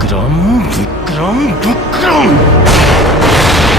વિક્રમ વિક્રમ વિક્રમ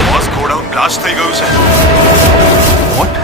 boss godown blast થઈ ગયું છે. વોટ?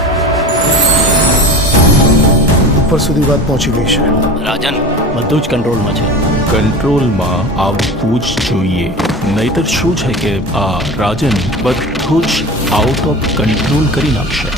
ઉપર સુધી વાત પહોંચી ગઈ છે. રાજન બધું જ કંટ્રોલમાં છે. કંટ્રોલમાં આવવું જ જોઈએ, નહીતર શું છે કે આ રાજન બધું જ આઉટ ઓફ કંટ્રોલ કરી નાખશે.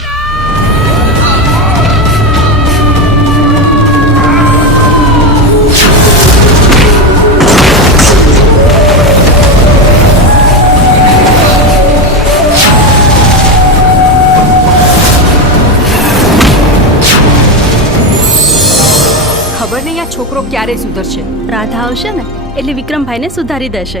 ખબર નહીં આ છોકરો ક્યારે સુધરશે. રાધા આવશે ને એટલે વિક્રમભાઈને સુધારી દેશે.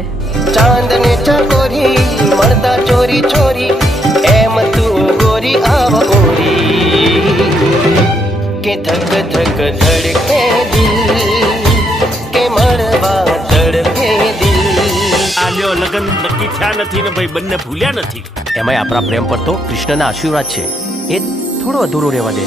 ચાંદને ચકોરી મળતા ચોરી ચોરી એમ તું ગોરી આવ ઓરી કે ધક ધક ધડકે દિલ કે મળવા તડપે દિલ. આલ્યો લગન નક્કી થયા નથી ને ભાઈ બંને ભૂલ્યા નથી. એમાંય આપણા પ્રેમ પર તો કૃષ્ણના આશીર્વાદ છે, એ થોડો અધૂરો રહેવા દે.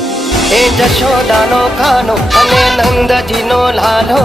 એ જશોદાનો ખાનો અને નંદજીનો લાલો,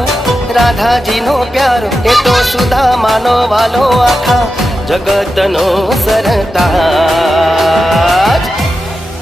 રાધાજીનો પ્યારો એ તો સુદામાનો વાલો, આખા જગતનો સરતાજ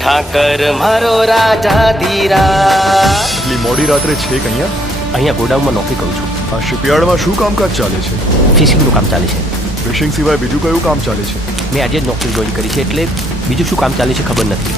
ઠાકર મારો રાજા ધીરા. એટલી મોડી રાત્રે છે કે અહીંયા ગોડાઉનમાં નોકરી કરું છું. આ શિપયાર્ડમાં શું કામકાજ ચાલે છે? ફિશિંગનું કામ ચાલે છે. ફિશિંગ સિવાય બીજું કયું કામ ચાલે છે? મેં આજે જ નોકરી જોઈન કરી છે, એટલે બીજું શું કામ ચાલે છે ખબર નથી.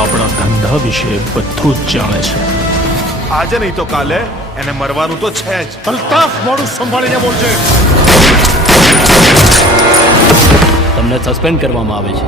આપણા ધંધા વિશે બધું જ જાણે છે. આજે નહીં તો કાલે એને મરવાનું તો છે જ. અલ્તાફ, મોડું સંભાળીને બોલજે. તમને સસ્પેન્ડ કરવામાં આવે છે.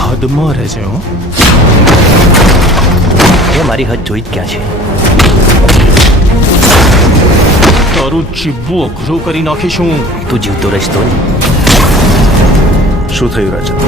હદમાં રહેજે હો. એ મારી હદ જોઈ જ ક્યાં છે. તારું જીવવું અઘરું કરી નાખીશું. તું જીવતો રહીશ તો ને. શું થયું રાજા?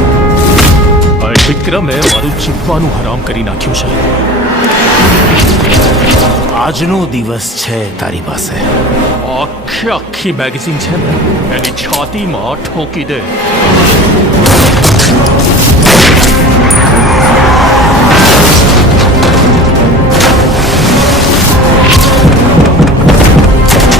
વિક્રમે મારું જીવવાનું હરામ કરી નાખ્યું છે. આજનો દિવસ છે તારી પાસે. આખી મેગેઝિન છે ને એની છાતીમાં ઠોકી દે.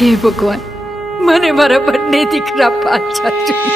હે ભગવાન, મને મારા બંને દીકરા પાછા જોઈએ.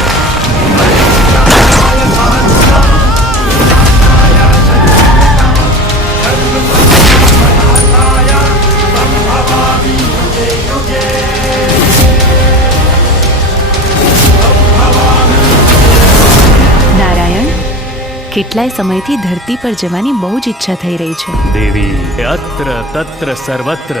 કેટલાય સમયથી ધરતી પર જવાની બહુ જ ઈચ્છા થઈ રહી છે. દેવી અત્ર તત્ર સર્વત્ર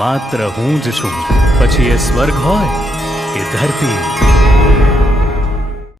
માત્ર હું જ છું. પછી એ સ્વર્ગ હોય કે ધરતી.